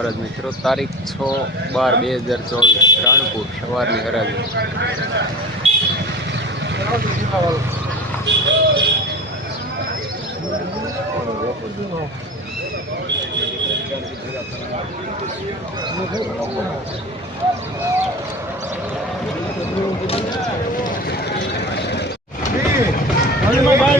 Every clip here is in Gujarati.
મહારાજ મિત્રો, તારીખ 6/12/2024 રાણપુર સવારની હરાજી.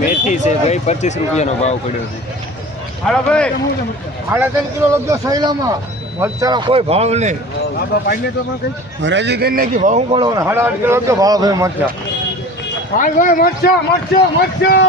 મેથી છે ભાઈ, 25 રૂપિયાનો ભાવ પડ્યો છે. હાલો ભાઈ, 3.5 કિલો લગજો સૈલામાં. મરચાનો કોઈ ભાવ નહીં. હરાજી કરી નાખી ભાવ હું બોલો. 8.5 કિલો લગજો ભાવ ભાઈ મરચા. હાલ ભાઈ મરચા મરચા મરચા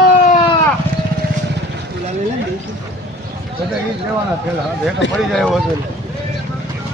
બધા એ જ લેવાના પેલા ભેગા પડી જાય એવો છે.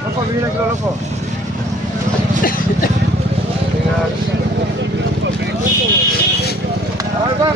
લોકો 20 કિલો લોકો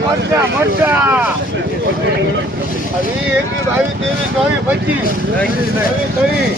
મરચા મરચા 21, 22, 23,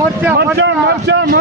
મરચા મરચા મરચા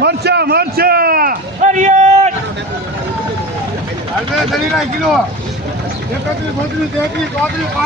મરચા મરચા કિલો 31, 32, 33, 34,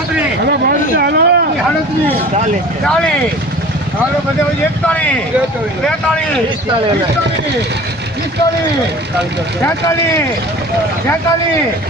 35, 40. હાલો બધે 41, 42, 43,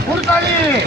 44,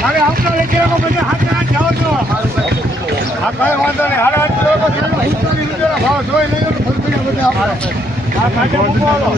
હવે આવતા લેખિયાનો બધા હાથ જાઓ છો. આ કઈ વાંધો નહીં. 8.5 કિલો ભાવ જોઈ લઈએ તો ફરફરિયા બધા આપણે આ કાઢે મૂકવાનો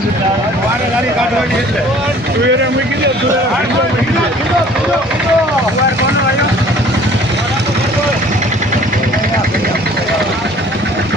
વારે ગાડી કાઢવાની એટલે તુવેરે મૂકી દે. તુવેરે કિલો વાર કોનો આવ્યો?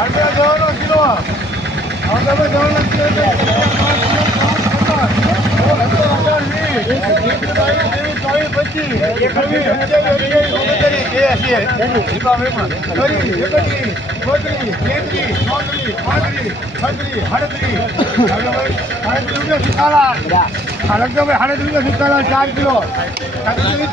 આપણે જવાનો કિલો હવે જવાનો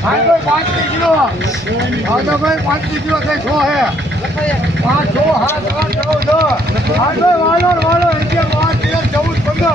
हाँ तो 5 किलो हाँ तो भाई 5 किलो से 6 है 5 6 हाथ 8 9 10 हाँ तो वालो 11 12 13 14 15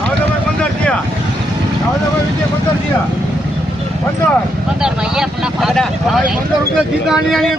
हाँ तो भाई 15 किया हाँ तो भाई 15 किया રૂપિયા જીતા આણી બેન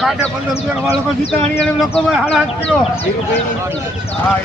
કાંઠે 15 રૂપિયા લોકો જીતા આણી લોકો ભાઈ 8.5 કિલો હા એ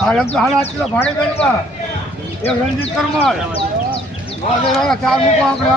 આ લગતો 8.5 કિલો ભાડે બેનમાં એક રણજીત કરમલ 4 મૂકો આપણે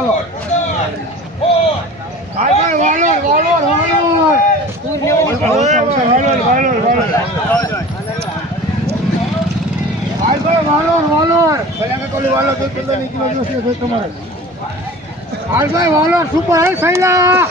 હાલો ભાઈ વાલોર સુપર હે સૈલા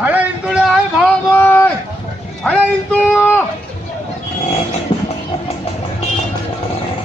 અરે ઇન્દુ લે આય ભાઈ અરે ઇન્દુ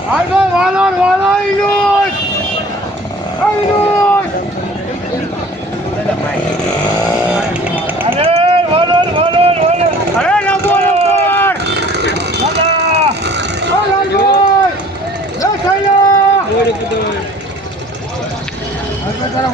આય વાલોર ઇન્દુ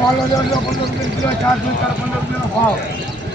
વાલો જો 15 રૂપિયા કિલો 4 રૂપિયા 15 રૂપિયાનો ભાવ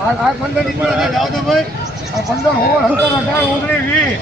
આ 15 રૂપિયા જાવ તો ભાઈ આ 15 હોળ 17 18 19 20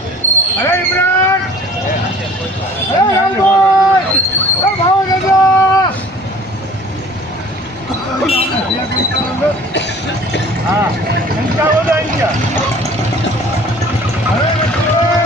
અરે ઇમરાન અરે રામભાઈ અરે ભાવ દેજો હા સંખ્યા વધારી ગયા અરે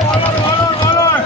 વાલો સંખ્યા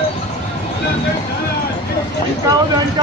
વધારી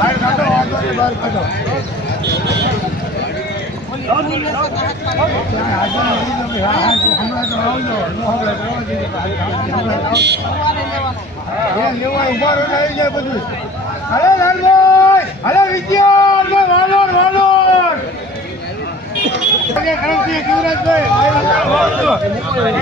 બહાર કાઢો બહાર કાઢો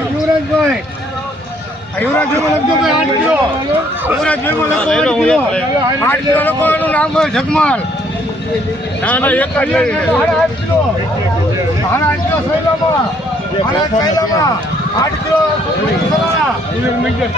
યુવરાજભાઈ યુવરાજ ભેગો લખજો ભાઈ 8 કિલો યુવરાજ ભેગો લખો 8 કિલો લખો એનું નામ હોય જગમાલ ના એક જ 8 કિલો 8 કિલો સૈલામાં 8 કિલો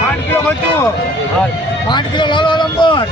8 કિલો બચ્ચું 8 કિલો લાલો લંબોટ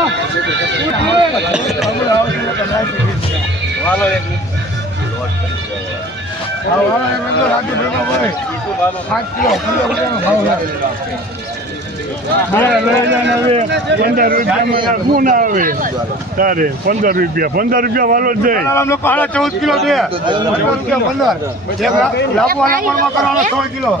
તારે 15 રૂપિયા વાલો જ જાય 14 કિલો દે 15 લાભો આલા કરવાનો 16 કિલો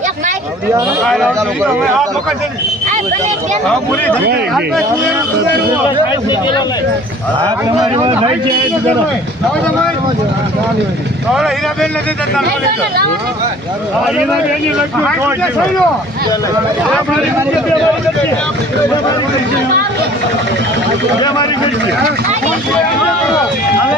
હીરાબેન નથી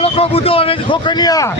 લોકો બુધો ખોખલિયા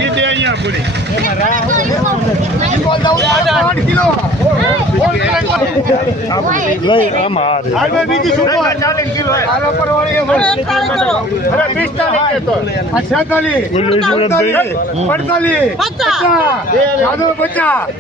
બીજી શું 40 કિલો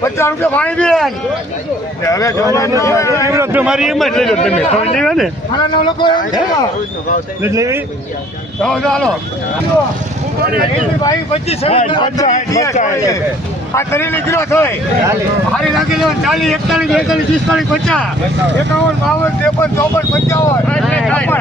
50 રૂપિયા ભાઈ બેન મારી એમ જ લઈ લો તમે લેવા ને લોકો લેવી ચાલો ભાઈ 25 આ તરીને કિલો થઈ હારી લાગી લો 40 41 42 43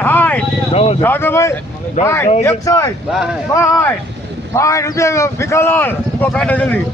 45 50 51 52 53 55 60 રૂપિયા ભીખાલાલ કાઢે જલ્દી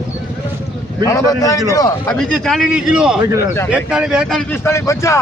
બીજી 40 ની કિલો 41 42 45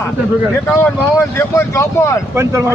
50 51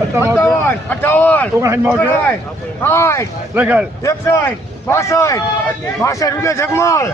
52 53 54 55 56 57 58 રૂપિયા જગમાલ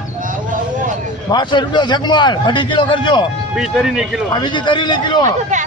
62 રૂપિયા જગમાલ 2 કિલો કરજો બીજી તરી કિલો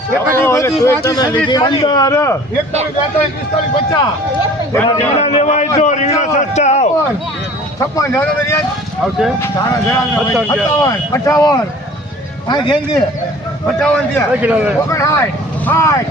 58 55 છે. 59, 60,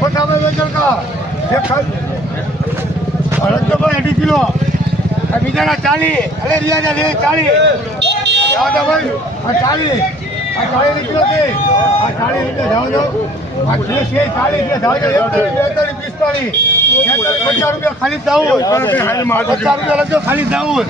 55 વેચલ કા. એક ભાઈ 2.5 કિલો. આ બીજાના 40. અરે રિયાના લે 40. જાઓ તો ભાઈ આ 40. આ 40 કિલો છે. આ 40 રૂપિયા જાઓ તો. આ 30 છે 40 છે જાઓ તો 41, 42, 45. 50 રૂપિયા ખાલી જાવું. 50 રૂપિયા લખજો ખાલી જાવું.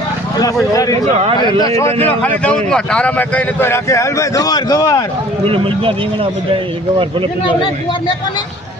ખાલી જાવું તારામાં કઈ નતો રાખે. હાલ ભાઈ ગવાર ગવાર. બોલે મજબૂત રીંગણા બધા ગવાર ભલે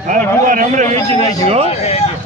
હા ગુવાર હમણાં વેચી નાખ્યું હો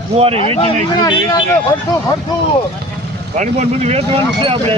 ગુવારે વેચી નાખ્યું ભરતું ભરતું. ભાણબોન બધું વેચવાનું છે આપણે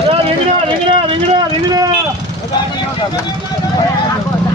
અરે રીંગણા રીંગણા રીંગણા રીંગણા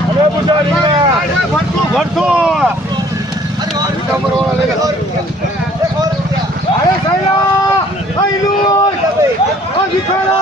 અરે બધા રીંગણા ભરતું ભરતું. અરે સાયલા આઈલું આ દીકરા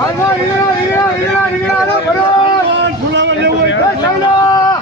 આના રીંગણા રીંગણા રીંગણા રીંગણા નો ભરો. ફુલાવર લેવું હોય એ સાયલા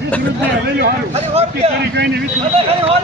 20 રૂપિયા લઈ લો હારું કરી કઈને 20 રૂપિયા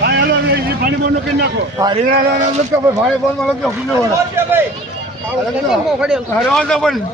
હા હાલો એ ભાણબોન નો કરી નાખો આ રીંગણા નો લખો ભાઈ ભાડે બોલમાં લખજો કિલો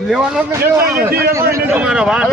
લેવાનો તમારો વાત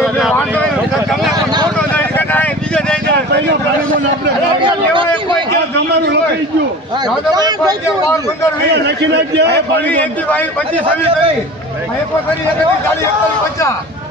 તમને ફોટો દઈ કે નહીં બીજે દઈ જાય. પહેલો ભાણબોન આપણે લેવા એક કોઈ કે તમારું લખાઈ ગયું લખી નાખજે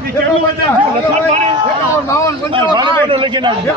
કેટલું બધા લખવાનું પડે ભાણબોન લખી નાખજો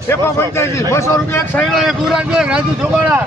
₹185 એક ઉરાન રાજુ જોબાડા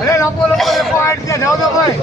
અરે લંબો લંબો એક આઠ ગયા જાવ તો ભાઈ.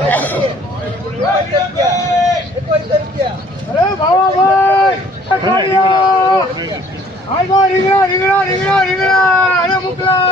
અરે બાબા ભાઈ રીંગણા રીંગણા રીંગણા રીંગણા અરે મુકલા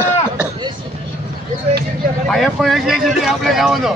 આ 180 આપણે જાઓ તો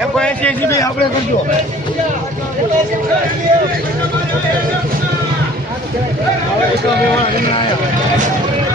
180 આપણે કરજો.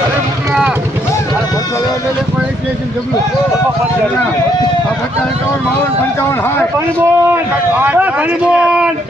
અરે મુકલા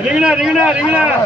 રીંગણા રીંગણા રીંગણા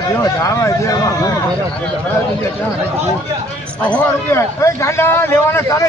ગાંડા લેવાના ચાલે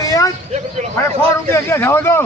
અને ₹100 એટલે જાવ દો.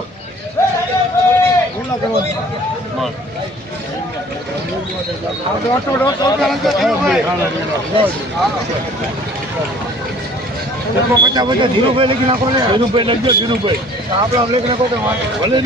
₹50 ધીરુભાઈ લખી નાખો ને. ધીરુભાઈ લખજો ધીરુભાઈ આપણે લખી નાખો કે ભલે જ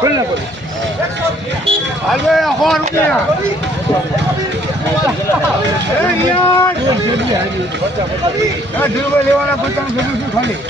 ભલે નાખો હાલ ભાઈ ધીરુભાઈ લેવાના પોતાનું ભેગું શું ખાલી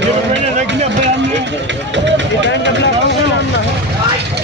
ધીરુભાઈને લખીને આપણે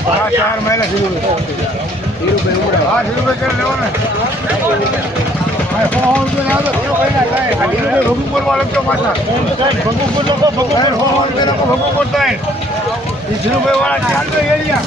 હા 4 મહિના ધીરુભાઈ હા ધીરુભાઈ ક્યારે લેવાના ભગુપુર માં લખજો પાછા ભગુપુર ધીરુભાઈ વાળા ચાલતો એરિયા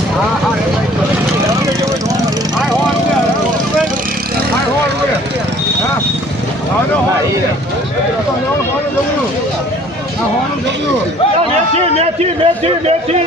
મેથી મેથી મેથી મેથી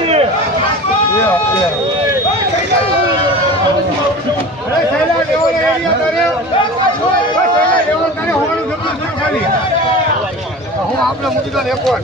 હું આપણે મૂકી દો એક વાર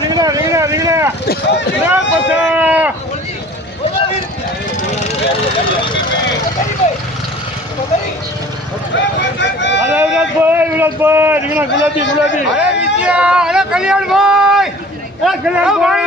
રીંગણા રીંગણા રીંગણા અરે વિરાજભાઈ રીંગણા ગુલાબી ગુલાબી અરે વિદ્યા અરે કલ્યાણભાઈ કલ્યાણભાઈ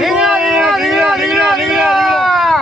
રીંગણા રીંગણા રીંગણા રીંગણા રીંગણા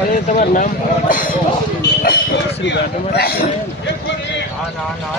અરે તમારું નામ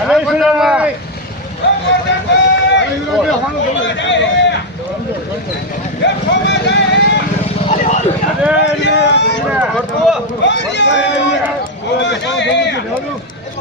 અરે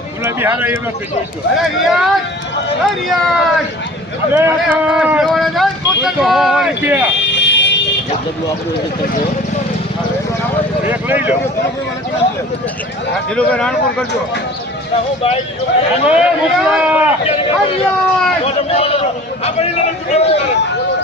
ગુલાબી હારા એવા કે જોઈજો. અરે રિયાજ અરે લેવાના રૂપિયા એક લઈ લો. ધીરુભાઈ રાણપુર કરજો. અરે મુકલા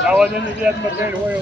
આવાજની રિયાજમાં કઈ હોય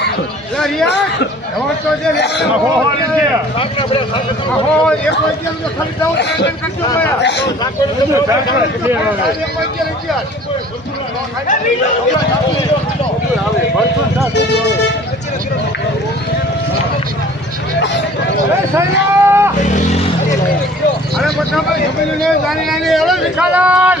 અરે બધા જમીન નાની નાની એવડો નિકાલાલ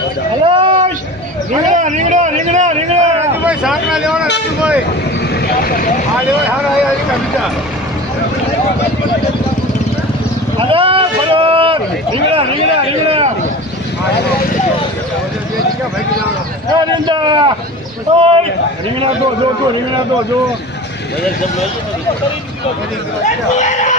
રીંગણા રાજુભાઈ શાકના લેવાના રાજુભાઈ આ લેવાય હારા આવ્યા બીજા રીંગણા તો જો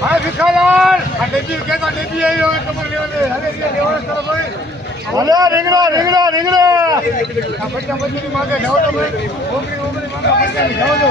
હા ભીખાલાલ આ ડેબી કેતા ડેબી આવ્યો તમારે લેવાને હવે લેવાના ભાઈ રીંગણા આ પચાસ પચીસ માંગે જાઓ તો ભાઈ ઓગણી માંગે જાઓ તો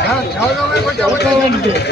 હા જાઓ તો ભાઈ પચાસ પચીસ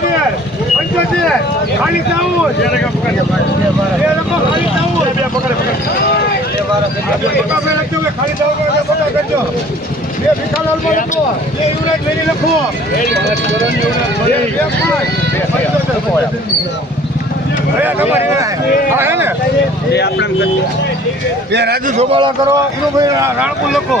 55 રાજુ જોબાળા કરો એનો ભાઈ રાણપુર લખો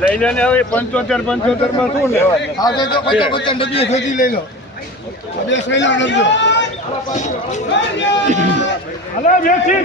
લઈ લે ને હવે 75 માં શું લે ડબ્બી ખોદી લઈ લો બે સૈલાબ લખજો અલે મેથી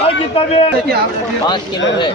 આ ગીતાબેન 5 કિલો है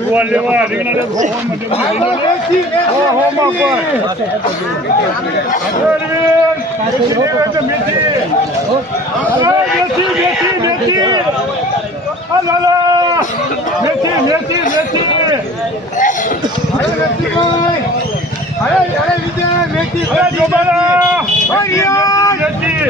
ગોળ લેવા રીંગણા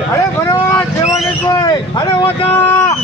અરે ભરત દેવાને કોઈ અરે વાતા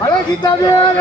અરે ગીતા બેન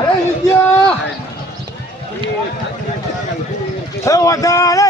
અરે વિદ્યા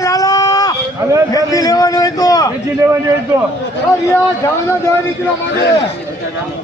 લાલા ખેતી લેવાની હોય તો જામના 10 કિલો માંગે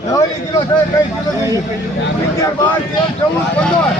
10 કિલો છે કઈ કિલો જોઈએ 12 13 14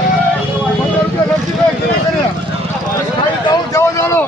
15 રૂપિયા લખી કિલો કરે જાઓ ચાલો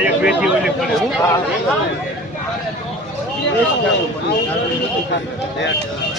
એક બેટી ઓલી પડે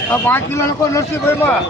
આ 5 કિલો લોકો નરસિંહભાઈ માં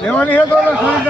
લેવાની છે તો સુરેશ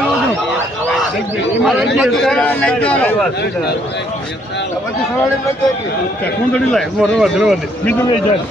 કુંદડી લાય રવા દે બીજું લઈ જાય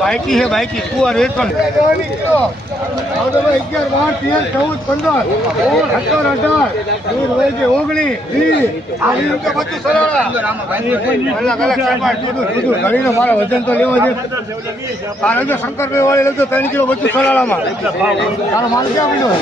બાઈકી છે બાઈકી કુવાર વેચો ને 11 12 13 14 15 17 18 19 મારા વજન તો લેવા છે આ લગતો શંકરભાઈ વાળે લગતો 3 કિલો બધું સલાળામાં તારો માલ ક્યાં મળ્યો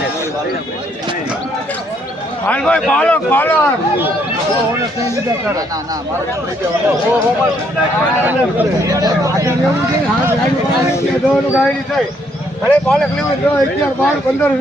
હાલભાઈ પાલક પાલક અરે પાલક લેવું 11 12 15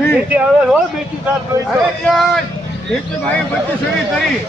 20 ભાઈ 25 કરી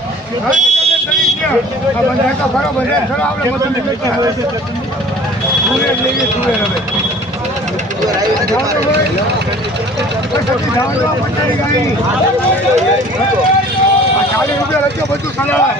₹40 લખજો બધું સલાહ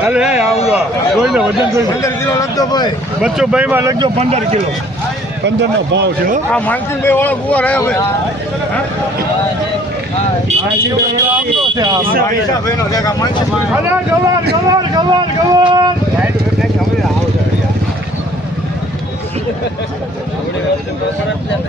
અરે આવું જોઈ લો વજન જોઈ 15 કિલો લખજો ભાઈ બચ્ચો ભાઈ માં લખજો 15 કિલો 15 નો ભાવ છે આ માનસિંહ ભાઈ વાળો ગુવાર આવ્યો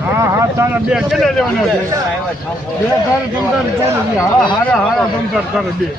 હા હા તારા બે કેટલા લેવાના છે બે તારે તમતાર ચાલે હા હારા હારા તમતાર તારે બે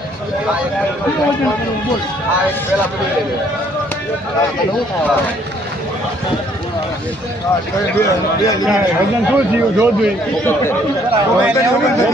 વજન શું થયું જોધું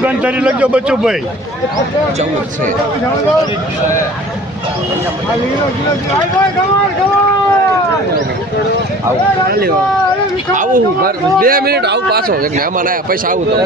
39 લખજો બચ્ચો ભાઈ 14 છે આવું 2 મિનિટ આવું પાછો એક મહેમાન આવ્યા પૈસા આવું તો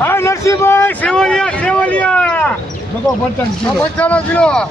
હા નરસિંહભાઈ સેવલિયા લોકો 55 કિલો 55 કિલો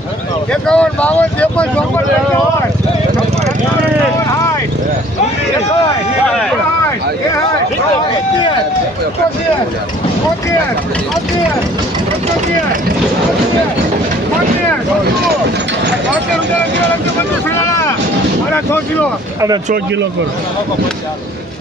6 કિલો અરે 6 કિલો કરો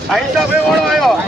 આઈસા ભાઈ વાળો આવ્યો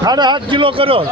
સાડા 7 કિલો કરો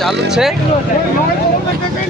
ચાલુ જ છે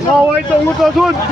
હોય તો હું તો શું જ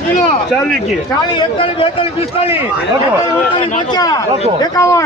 કિલો 40 કે 40 41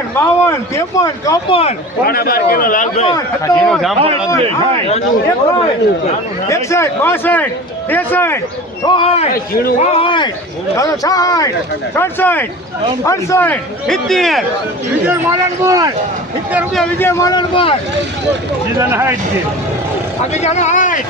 42 45 51 52 53 વિજય માલણ પર ₹70 વિજય માલણ પર જીરાના 60 કે આગે જાનો હાય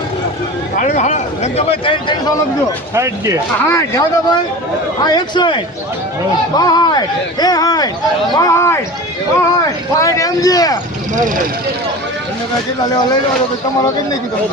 લગજો ભાઈ 300 લખજો 60 કે હા જાઓ તો ભાઈ હા 160 બાય એ હાય બાય એમજી તમે કેટલા લેવા લઈ લો તો તમારો કઈ નહીં કીધું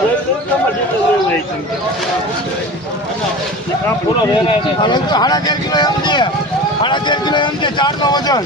પૂરો વેરાય છે 13.5 કિલો એમજી 13.5 કિલો એમજી 4 નો વજન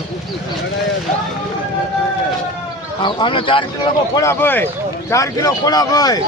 આનો 4 કિલો લખો ખોડા ભાઈ 4 કિલો ખોડા ભાઈ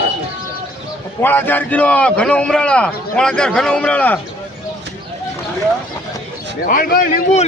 4.5 કિલો ઘણો ઉમરાળા 4.5 ઘણો ઉમરાળા હાલ ભાઈ લીંબુ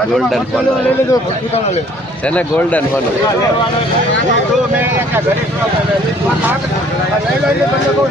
ગોલ્ડન લઈ લેજો તેને ગોલ્ડન ફોલો લઈ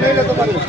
લો તમારી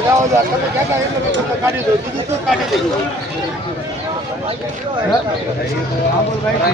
જાઓ તમે કહેતા એટલે કાઢી દો બીજું શું કાઢી દો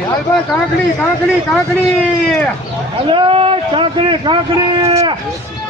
હાલ ભાઈ કાકડી હલો કાકડી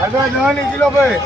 હજાર દવાની કિલો ભાઈ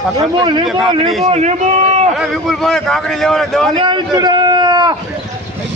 લીંબુ વિપુલભાઈ કાકડી લેવાના દવાની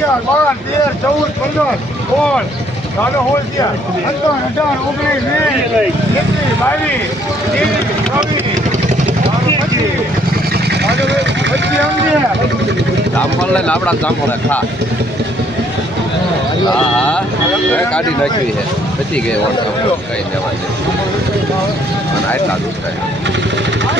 11 12 13 14 15 16 ચાલો હોલ ત્યાં 17 18 19 જામફળ લઈને આપણા જામફળ ખા હા કાઢી નાખ્યું છે પતી ગઈ વોટ્સઅપ કઈ દેવા દે અને આટલા દૂધ થાય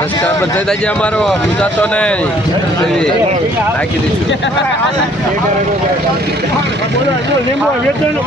સબસ્ક્રાઈબર થઈ જાય અમારો ગુજરાતો નહીં નાખી દઈશું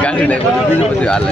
ગાડી નહીં બધું બધું હાલે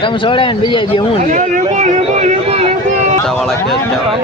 તમે છોડે ને બીજા જે હું વાળા ખેત જવાય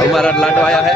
અમારા લાડવા આયા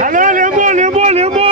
હે લેબો લેબો લેબો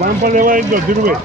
માનપા લેવા એક ધીરુભાઈ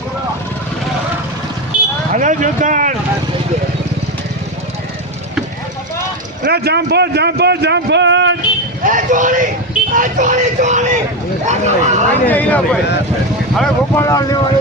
હાલા જોતા જામફળ જામફળ જામફળ હવે ગોપાલ લેવા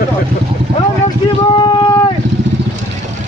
લક્ષ્મીભાઈ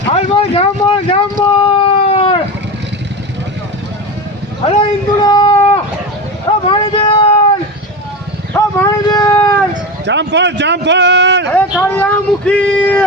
હાલભાઈ જામર જામર હલો ઇન્દુરા ભાણીબેન ભાણીબેન જામફળ જામફળ અરે કાળિયા મુખી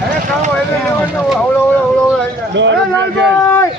અરે કાળો એટલે લેવાનો હવળો હવળો હવળો અરે લાલભાઈ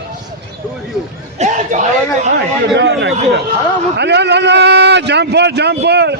અરે દાદા જામફળ જામફળ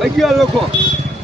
11 લોકો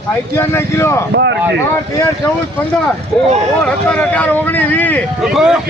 11 કિલો 12 13 14 15 17 18 19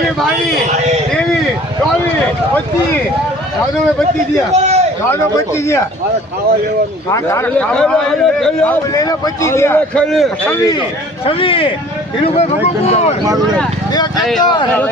20 21 22 23 24 25 25 ગયા 25 ગયા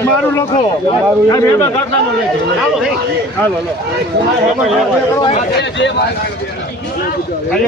મારું લખો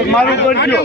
મારું કરજો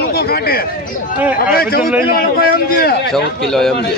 14 કિલો એમ છે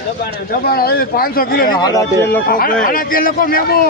500 કિલો લખો મેમો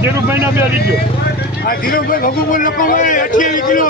ધીરુભાઈ ના બે લીધો ધીરુભાઈ ભગુપુર લખો 28 કિલો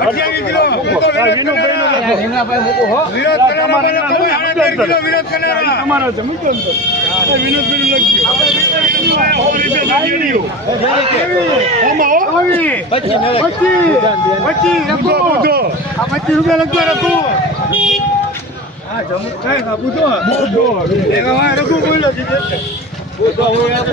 28 કિલો તમારા છે મૂકો વિનોદભાઈ લખજો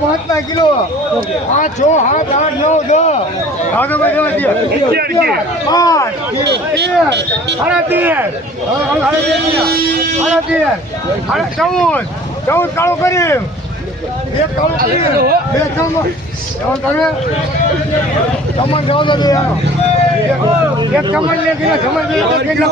મહાત્મા કિલો 5 6 7 8 9 10 14 કાળો કરી એક કાળો કરી બે ચમન જવા દો એક ચમન લે કે ચમન કેટલા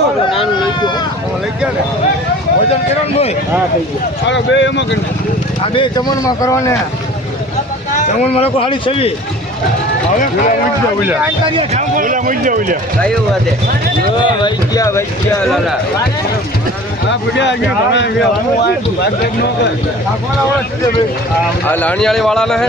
લઈ ગયા ને વજન કરવાનું ભાઈ બે એમાં કરી આ બે ચમનમાં કરવાને ચમનમાં લોકો હાડી છવી લાણિયાળી વાળા ના હે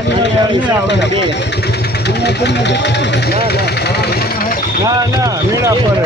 ના મેળા પર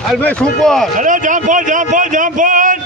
હાલભાઈ સુપર અરે જામફળ જામફળ જામફળ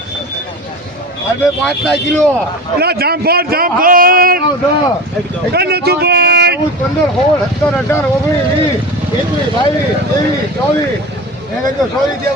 હાલભાઈ 5 કિલો જામફળ જામફળ કઈ નતું ભાઈ 15 16 17 18 19 20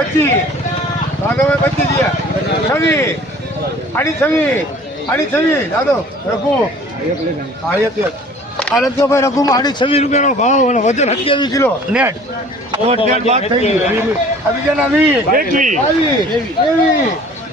22 23 24 25 26 દાદો રઘુ હા એક આ લગતો ભાઈ રઘુમાં 26 રૂપિયાનો ભાવ અને વજન 27 કિલો નેટ ઓવર નેટ બાદ થઈ ગયું આ બીજાના 20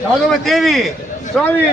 દાદો ભાઈ 23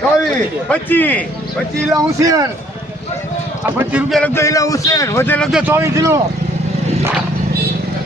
24 25 ઇલા હુસેન આ 25 રૂપિયા લગતો ઇલા હુસેન વજન લગતો 24 કિલો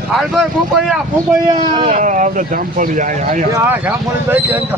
હાલભાઈ પોપૈયા આપણે જામફળ અહીંયા હા જામફળી કેમ તો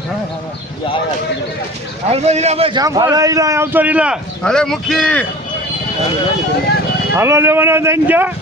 હાલભાઈ હીરાભાઈ જામફળ ઈલા આવતો ઈલા હલે મુખી હાલો લેવાના દઈને ગયા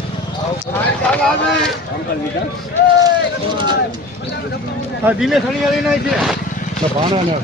હા દિનેશ હળિયા લઈને આવી છે તો ભાણા ના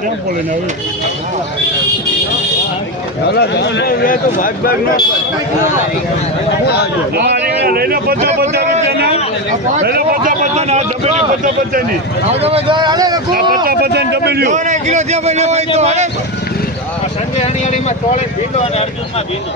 જામફળ લઈને આવ્યું લઈને 50 રૂપિયાના લઈને 50 ના ડબલી 50 ની હાલભાઈ જાય હાલે લખો 50 ડબલ્યુ દોને કિલો ત્યાં ભાઈ લેવાય તો હાલે સંજય હણિયાળીમાં તોળે ભીંડો અને અર્જુનમાં ભીંડો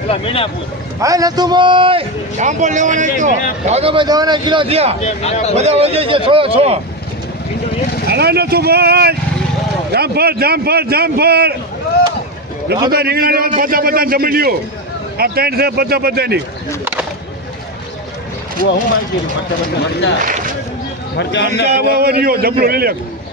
પેલા મીણાપુર હાલે નતુભાઈ જામફળ લેવાના તો હાલભાઈ દવાના કિલો થયા બધા વજે છે 6 હાલો નતું ભાઈ જામફળ નતું રીંગણા લેવા 50 ડબલ્યુ આ 3 છે 50 ની ડબલો લઈ લે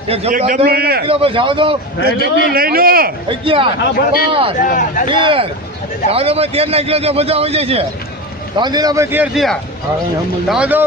એક ડબલો લઈ લે કિલો ભાઈ જાવ દો ડબલો લઈ લો 11 12 13 ના કિલો તો બધા વજે છે ગાંધીના ભાઈ 13 થયા જાવ દો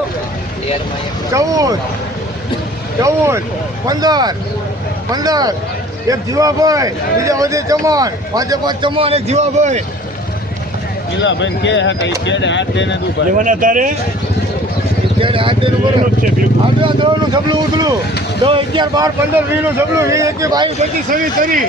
14 એક જીવાભાઈ બીજા વધે ચમણ 5 ચમણ એક જીવાભાઈ કિલાભાઈ કે હા કઈ કેડે હાથ દેને તું લેવાના તારે ત્યારે હાથ દેનું બરોબર જ છે બિલકુલ આગળ દોડનું જબલું ઉતરું 10 11 12 15 20 નું જબલું 21 22 25 26 30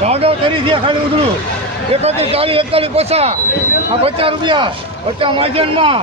14 30 થયા ખાલી ઉતરું 31 40 41 50 આ 50 રૂપિયા 50 માજનમાં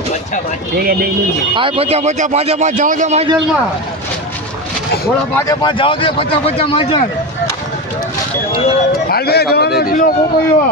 બોલા બે મિનિટ આ 50 5 જાવ દે માજનમાં બોલા 5 જાવ દે 50 માજન હાલ બે દવાનો કિલો પોપૈયો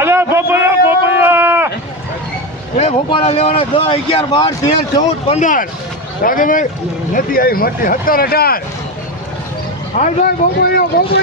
અલે પોપૈયા એ ભોપાળા લેવાના 10 11 12 13 14 15 રાધેભાઈ નથી આવી મતી 17 18 હાલભાઈ ભોપાળ્યો 18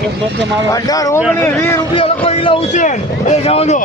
19 20 રૂપિયા લખો ઈલા હુસેન એ જાવ દો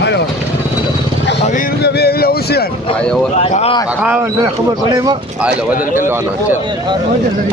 હાલો આ 20 રૂપિયા બે ઈલા હુસેન આ એવો હા ખાવાનું મને ખબર પડે એમાં હાલો વજન કેટલો આનો છે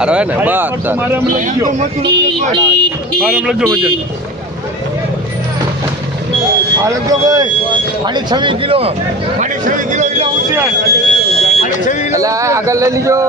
અરે હે ને બસ મારામ લખજો વજન આ લખજો ભાઈ 26 કિલો 26 કિલો ઈલા હુસેન 26 એટલે ઈલા આગળ લઈ લીજો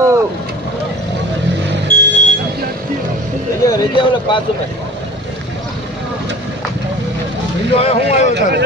ભીંડો હવે હું આવ્યો તારે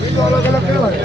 ભીંડો અલગ અલગ કેવાય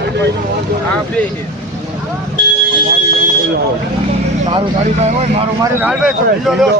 તારું તારી પાસે હોય મારું મારી હાલવે તો ભીંડો લેવો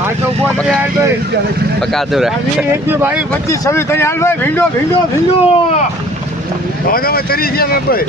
આ તો ઉભો થઈ હાલવે પકા દો રે 21 22 25 26 થઈ હાલવે ભીંડો દાદામાં તરી ગયા મેં ભાઈ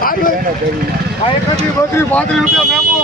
હાલવે આ 31 32 35 રૂપિયા મેમો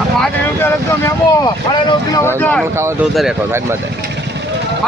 આ 35 રૂપિયા લખતો મેમો 9.5 કિલો વજન ખાવા તો ઉતરે તો સાઈડ માં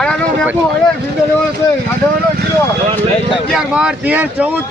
આનો મેમો અરે ભીંડો લેવાનો છે આધાનો કિલો 11 12 13 14 15 16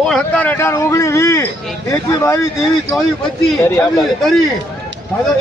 17 18 19 20 21 22 23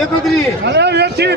30 અરે વેચી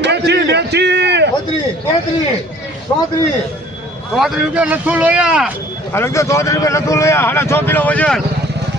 34 રૂપિયા લખો લોયા આ લખતો 34 રૂપિયા લખો લોયા 6.5 કિલો વજન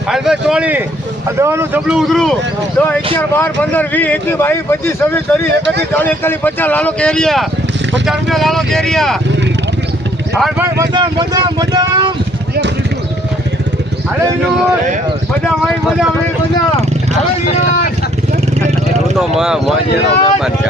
હાલ ભાઈ ચોળી આ દવાનું જબલું ઉતરું 10 11 12 15 20 21 22 23 30 31 40 41 લાલો કેરિયા 50 રૂપિયા લાલો કેરિયા હાલ ભાઈ બદામ હાલે બદામ હાલે હું તો મોજેનો મહેમાન છે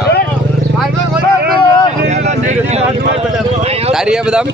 તારી હે બદામ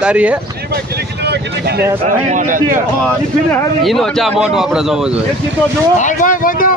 તારી હે ઈનો ચા મોટો આપણે જોવો જોઈએ હાલ ભાઈ બદામ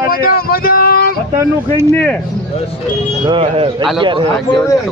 નું કહીને આ લોકો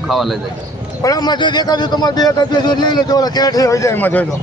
ખાવા લઈ જાય પણ આમાં જો દેખાતું તમારે 2 કાપીએ લઈ લેજો ઓલા કેઠે હોય જાય એમાં જોઈ લો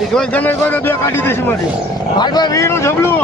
એ જોઈ ગમે કોઈ 2 કાઢી દઈશું માંથી હાલ ભાઈ 20 નું જબલું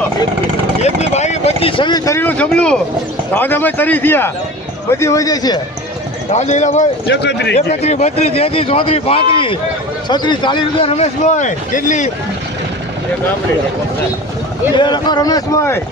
21 22 25 26 30 નું જબલું રાજાભાઈ 30 થયા બધી હોય જાય છે રાજેલાભાઈ 31 32 33 34 35 36 40 રૂપિયા રમેશભાઈ કેટલી 2 લખો રમેશભાઈ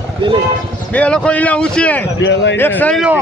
2 લખો ઈલા હુસેન એક સૈલો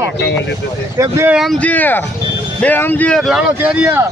એક 2 આમજી એક લાલો કેરિયા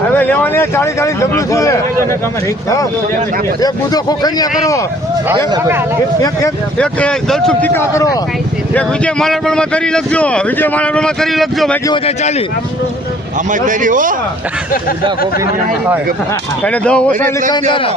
હવે લેવાની 40 ડબલું જોઈએ. હા. એક બુધો ખોખરિયા કરો, એક દલસુખ ટીકા કરો, એક વિજય માલાપણમાં તરી લખજો, બાકી વધારે ચાલી. એને 10 ઓછા લીધા.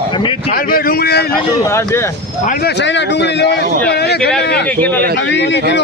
હાલભાઈ ડુંગળી આવી લીધી. હાલભાઈ સૈના ડુંગળી લેવાની કિલો.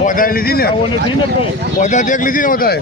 વધારે લીધી ને વધારે દેખ લીધી ને વધારે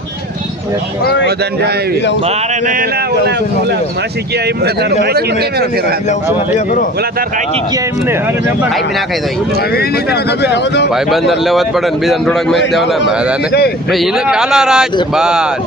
ભાઈબંદર લેવા જ પડે ને બીજા થોડાક મેચ દેવાના મારાને ભાઈ એને કાલા રાજ બાર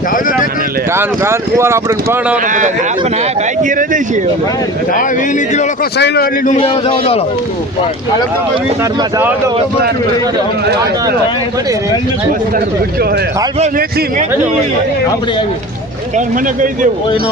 કાન કુવાર આપણે કોણ આવવાનું કિલો લખો સહી લો એટલી ડુંગળી મેથી મને કહી દેવું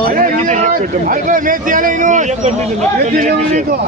મેથી લેવું લીધો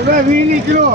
20 કિલો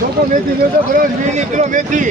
લોકો મેથી જોતો 20 કિલો મેથી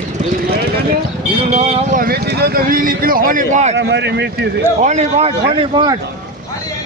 મેથી જોતો 20 કિલો હોની 5 મારી મેથી છે હોની 5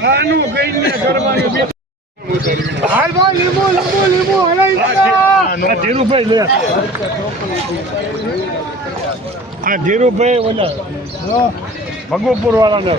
આનું કઈ કરવાનું હાલ ભાઈ લીંબુ હલાઈ ધીરુભાઈ લે આ ધીરુભાઈ ઓલા ભગવપુર વાળાને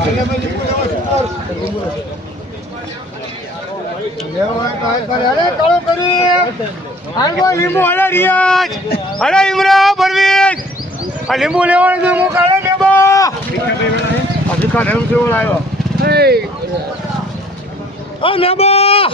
લીંબુ હલા રિયાજ હલા ઇમરા પરવીન આ લીંબુ લેવાનું હું કાલે મેબા અધિકાર એમ કેવો લાવ્યો મેબા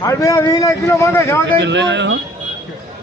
હાલ બે 20 કિલો માંગે જાવ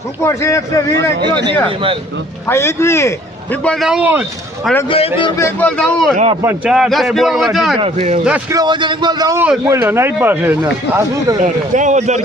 સુપર છે 120 કિલો છે આ 21 ઇકબાલ દાઉદ અને 1 રૂપિયા ઇકબાલ દાઉદ હા પણ ચાર 10 કિલો વજન 10 કિલો વજન ઇકબાલ દાઉદ બોલો નહીં પાસે ને આ શું કરે ત્યાં વધારે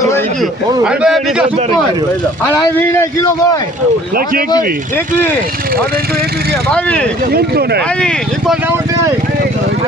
હાલ બીજા સુપર હાલ 20 કિલો ભાઈ લખી 21 હવે તો 22 ચિંતો નહીં 22 ઇકબાલ દાઉદ નહીં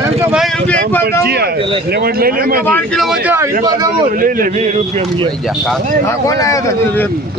એમ તો ભાઈ રૂપિયા ઇકબાલ દાઉદ લેવડ લઈ લે 12 કિલો વજન ઇકબાલ દાઉદ લઈ લે 20 રૂપિયા આ કોણ આવ્યો તો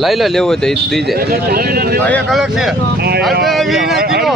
લઈ લો લેવો તો દીજે ભાઈ એક અલગ છે હાલ 20 કિલો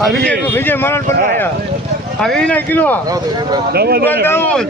આ વિજય મરણ પર આયા આ 20 કિલો ઇકબાલ દાઉદ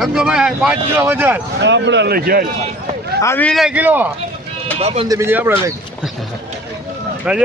લગતો ભાઈ 5 કિલો વજન આપડા લઈ જાય આ 20 કિલો બાપન બીજી આપણે લઈ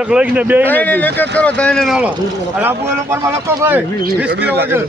એક લઈને બે એક કરો તઈને નાલો લાપુ એનો પરમાં લખો ભાઈ 20 કિલો વજન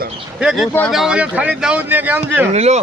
એક ઇકબાલ દાઉદ એક ખાલી દાઉદ ને કેમ છે લો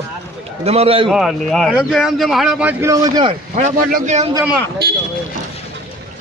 તમારું આવ્યું હા લે હા લગજો એમ છે 5.5 કિલો વજન 5.5 લગજો એમ છે માં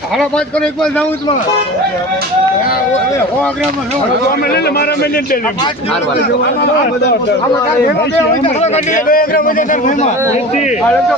5.5 કરો ઇકબાલ દાઉદ માં અમે લઈ લે મારા મેં લઈ લે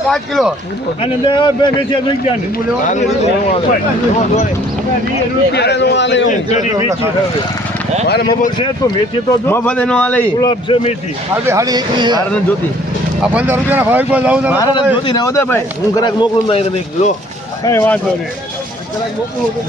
5 કિલો અને બે મેચિયા જોઈ ગયા ને મારે મોબાઈલ છે તો મેથી તો જો મફત એનો આ લઈ ગુલાબ છે મેથી હાલી એકલી છે. મારે જોતી આ 15 રૂપિયાના ભાવ ઇકબાલ દાઉદ મારે જોતી ને હોતા ભાઈ હું કરાક મોકલું ના એને લો કઈ વાંધો નહીં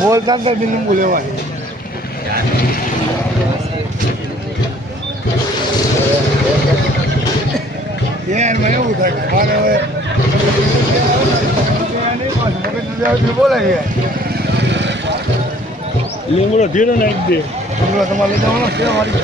બોલતા તો લીંબુ લેવાની યાર મને એવું થાય કે મારે હવે બોલાય લીમડો ધીરો નાખી દે તમારે લઈ જવાનો છે મારી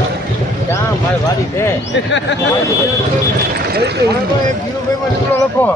એક ધીરુભાઈમાં લીમડો લખો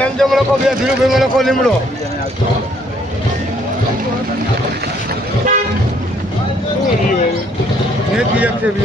એમ જેમ લખો 2 ધીરુભાઈમાં લખો લીમડો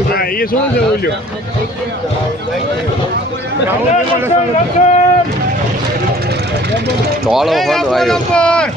હા એ શું છે ઓલ્યો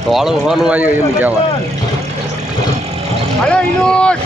તોળો હોનું આવ્યું એમ કહેવાય અરે ઇનોટ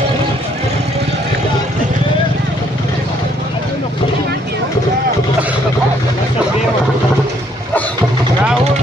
રાહુલ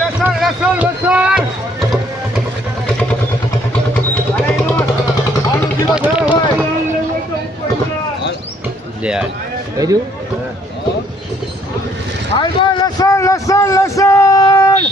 લસણ અરે ઇનોટ આલુ કિલો થયો હોય લે હાલ ભાઈ લસણ લસણ લસણ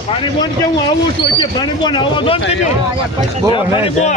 ભાણીબોન કે હું આવું છું એટલે ભાણીબોન આવો છો ને તમે ભાણીબોન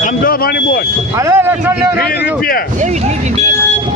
આમ તો ભાણીબોન અરે લસણ લેવ 20 રૂપિયા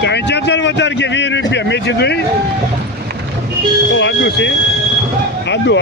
કાંઈ ચાતર વધારે કે 20 રૂપિયા મેં કીધું તો આદુ છે આદુ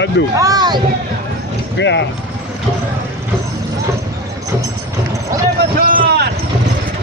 કે હા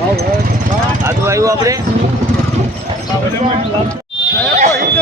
આદુ આવ્યું આપણે 75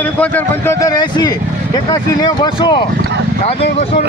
75 80 81 90 200 દાદો 200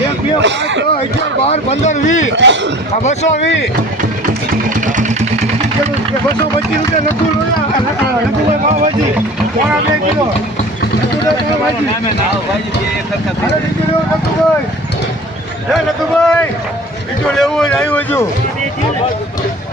1 2 5 6 11 12 15 20 આ 220 રૂપિયા નકુલ નકુભાઈ ભાવ ભાજી પોણા 2 કિલો નકુભાઈ નકુભાઈ બીજું લેવું હોય આવ્યું હજુ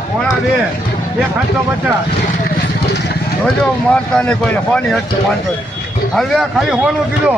પોણા 2 750 જોજો મારતા નહીં કોઈ હોની હટશે માનતો હવે ખાલી હોનું કિલો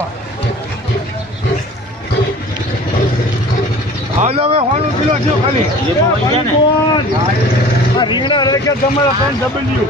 હાલ હવે હોનું કિલો થયો ખાલી રીંગણા રાખ્યા તમારા 3 ડબલ્યુ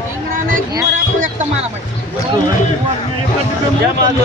કેમ આદુ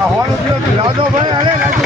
આ હોનું કિલો લાદો ભાઈ અરે લાદો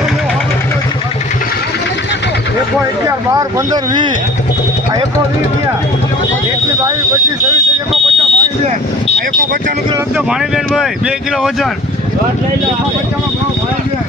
એકો 11 12 15 20 આ એકો 20 થયા 21 22 25 26 એકો 50 ભાણીબેન આ એકો 50 નું કિલો લખજો ભાણીબેન ભાઈ 2 કિલો વજન એકો 50 માં ભાવ ભાણીબેન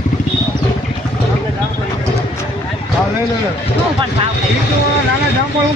હા લઈ લો નાના જામફળ